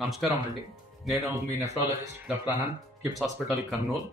నమస్కారం అండి. నేను మీ nephrologist doctor Anant, KIMS hospital Kurnool.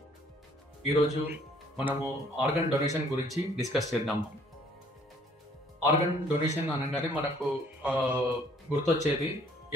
ఈరోజు మనము ఆర్గన్ డొనేషన్ గురించి డిస్కస్ చేద్దాము. ఆర్గన్ డొనేషన్ అనగానే మనకు గుర్తొచ్చేది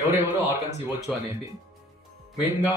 ఎవరెవరు ఆర్గన్స్ ఇవ్వచ్చు అనేది. మెయిన్గా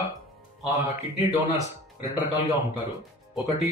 కిడ్నీ డోనర్స్ రెండు రకాలుగా ఉంటారు. ఒకటి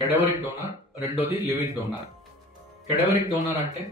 కెడవరిక్ డోనర్, రెండోది లివింగ్ డోనర్. కెడవరిక్ డోనర్ అంటే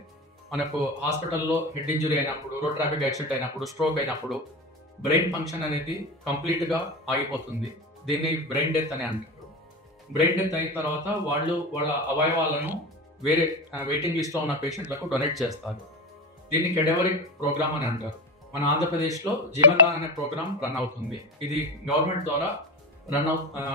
మనకు హాస్పిటల్లో హెడ్ ఇంజరీ అయినప్పుడు, రోడ్ ట్రాఫిక్ యాక్సిడెంట్ అయినప్పుడు, స్ట్రోక్ అయినప్పుడు బ్రెయిన్ ఫంక్షన్ అనేది కంప్లీట్గా ఆగిపోతుంది. దీన్ని బ్రెయిన్ డెత్ అని అంటారు. బ్రెయిన్ డెత్ అయిన తర్వాత వాళ్ళ అవయవాలను వేరే వెయిటింగ్ లిస్ట్లో ఉన్న పేషెంట్లకు డొనేట్ చేస్తారు. దీన్ని కెడవరిక్ ప్రోగ్రామ్ అని అంటారు. మన ఆంధ్రప్రదేశ్లో జీవన్దాన్ అనే ప్రోగ్రామ్ రన్ అవుతుంది. ఇది గవర్నమెంట్ ద్వారా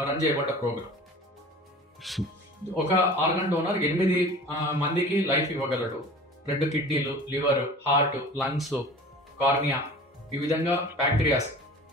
రన్ చేయబడ్డ ప్రోగ్రామ్. ఒక ఆర్గన్ డోనర్ 8 మందికి లైఫ్ ఇవ్వగలడు. 2 కిడ్నీలు, లివర్, హార్ట్, లంగ్స్, కార్నియా, ఈ విధంగా ప్యాంక్రియాస్,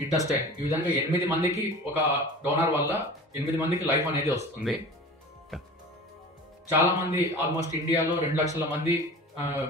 ఇంటెస్టైన్, ఈ విధంగా 8 మందికి ఒక డోనర్ వల్ల 8 మందికి లైఫ్ అనేది వస్తుంది. చాలా మంది, ఆల్మోస్ట్ ఇండియాలో 2 లక్షల మంది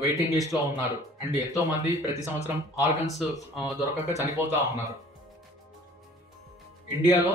వెయిటింగ్ లిస్ట్లో ఉన్నారు. అండ్ ఎంతో మంది ప్రతి సంవత్సరం ఆర్గన్స్ దొరకక చనిపోతూ ఉన్నారు. ఇండియాలో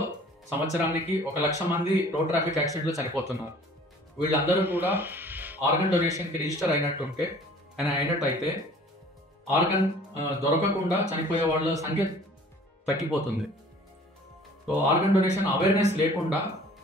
సంవత్సరానికి 1 లక్ష మంది రోడ్ ట్రాఫిక్ యాక్సిడెంట్లో చనిపోతున్నారు. వీళ్ళందరూ కూడా ఆర్గన్ డొనేషన్కి రిజిస్టర్ అయినట్టయితే ఆర్గన్ దొరకకుండా చనిపోయే వాళ్ళ సంఖ్య తగ్గిపోతుంది. సో ఆర్గన్ డొనేషన్ అవేర్నెస్ లేకుండా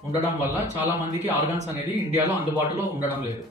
ఉండడం వల్ల చాలా మందికి ఆర్గన్స్ అనేది ఇండియాలో అందుబాటులో ఉండడం లేదు.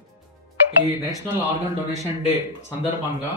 ఈ నేషనల్ ఆర్గన్ డొనేషన్ డే సందర్భంగా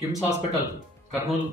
కిమ్స్ హాస్పిటల్ కర్నూలు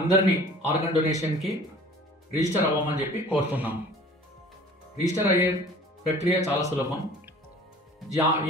అందరినీ ఆర్గన్ డొనేషన్కి రిజిస్టర్ అవ్వమని చెప్పి కోరుతున్నాము. రిజిస్టర్ అయ్యే ప్రక్రియ చాలా సులభం.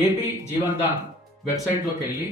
ఏపీ జీవన్దాన్ వెబ్సైట్లోకి వెళ్ళి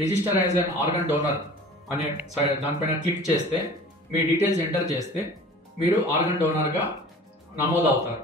register as an organ donor అనే దానిపైన క్లిక్ చేస్తే, మీ డీటెయిల్స్ ఎంటర్ చేస్తే మీరు ఆర్గన్ డోనర్గా నమోదు అవుతారు.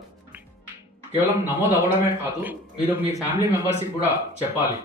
కేవలం నమోదు అవ్వడమే కాదు, మీరు మీ ఫ్యామిలీ మెంబర్స్కి కూడా చెప్పాలి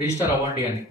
రిజిస్టర్ అవ్వండి అని.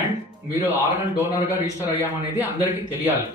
అండ్ మీరు ఆర్గన్ డోనర్గా రిజిస్టర్ అయ్యామనేది అందరికీ తెలియాలి.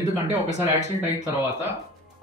ఎందుకంటే ఒకసారి యాక్సిడెంట్ అయిన తర్వాత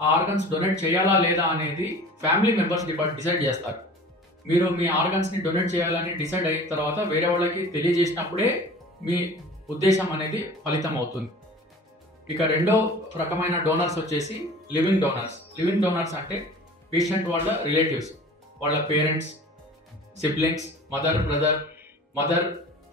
ఆ ఆర్గన్స్ డొనేట్ చేయాలా లేదా అనేది ఫ్యామిలీ మెంబర్స్ డిసైడ్ చేస్తారు. మీరు మీ ఆర్గన్స్ని డొనేట్ చేయాలని డిసైడ్ అయిన తర్వాత వేరే వాళ్ళకి తెలియజేసినప్పుడే మీ ఉద్దేశం అనేది ఫలితం అవుతుంది. ఇక రెండో రకమైన డోనర్స్ వచ్చేసి లివింగ్ డోనర్స్. లివింగ్ డోనర్స్ అంటే పేషెంట్ వాళ్ళ రిలేటివ్స్, వాళ్ళ parents, siblings, mother,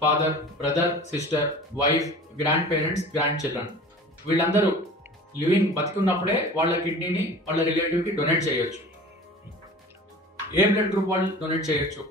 father, brother, sister, wife, grand parents, grand children, వీళ్ళందరూ బతికున్నప్పుడే వాళ్ళ కిడ్నీని వాళ్ళ రిలేటివ్కి డొనేట్ చేయొచ్చు. ఏ బ్లడ్ గ్రూప్ వాళ్ళు డొనేట్ చేయొచ్చు,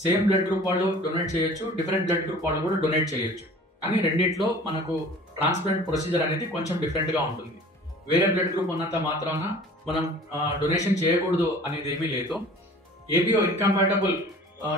సేమ్ బ్లడ్ గ్రూప్ వాళ్ళు డొనేట్ చేయొచ్చు, డిఫరెంట్ బ్లడ్ గ్రూప్ వాళ్ళు కూడా డొనేట్ చేయొచ్చు. కానీ రెండింటిలో మనకు ట్రాన్స్ప్లాంట్ ప్రొసీజర్ అనేది కొంచెం డిఫరెంట్గా ఉంటుంది. వేరే బ్లడ్ గ్రూప్ ఉన్నంత మాత్రాన మనం డొనేషన్ చేయకూడదు అనేది ఏమీ లేదు. ఏబిఓ ఇన్కంపాటబుల్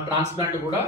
ట్రాన్స్ప్లాంట్ కూడా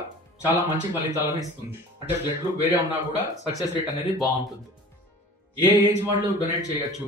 చాలా మంచి ఫలితాలను ఇస్తుంది. అంటే బ్లడ్ గ్రూప్ వేరే ఉన్నా కూడా సక్సెస్ రేట్ అనేది బాగుంటుంది. ఏ ఏజ్ వాళ్ళు డొనేట్ చేయొచ్చు?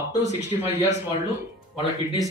అప్ టు 65 ఇయర్స్ వాళ్ళు, వాళ్ళ కిడ్నీస్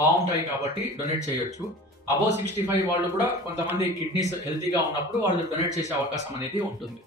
బాగుంటాయి కాబట్టి డొనేట్ చేయొచ్చు. అబౌవ్ 65 వాళ్ళు కూడా కొంతమంది కిడ్నీస్ హెల్తీగా ఉన్నప్పుడు వాళ్ళు డొనేట్ చేసే అవకాశం అనేది ఉంటుంది.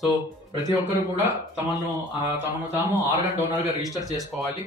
సో ప్రతి ఒక్కరు కూడా తమను తాము ఆర్గన్ డోనర్గా రిజిస్టర్ చేసుకోవాలి.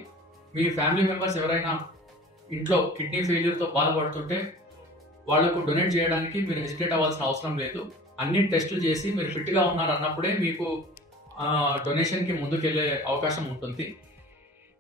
మీ ఫ్యామిలీ మెంబర్స్ ఎవరైనా ఇంట్లో కిడ్నీ ఫెయిల్యూర్తో బాధపడుతుంటే వాళ్లకు డొనేట్ చేయడానికి మీరు హెసిటేట్ అవ్వాల్సిన అవసరం లేదు. అన్ని టెస్టులు చేసి మీరు ఫిట్గా ఉన్నారు అన్నప్పుడే మీకు డొనేషన్కి ముందుకెళ్ళే అవకాశం ఉంటుంది.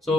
సో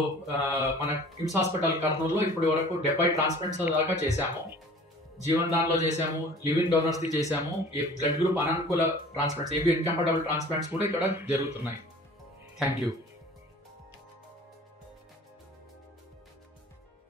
మన కిమ్స్ హాస్పిటల్ కర్నూలులో ఇప్పటి వరకు 70 ట్రాన్స్ప్లాంట్స్ దాకా చేశాము. జీవన్దాన్లో చేశాము, లివింగ్ డోనర్స్ది చేశాము, బ్లడ్ గ్రూప్ అననుకూల ట్రాన్స్ప్లాంట్స్, ఏబీ ఇన్కంపాటబుల్ ట్రాన్స్ప్లాంట్స్ కూడా ఇక్కడ జరుగుతున్నాయి. Thank you.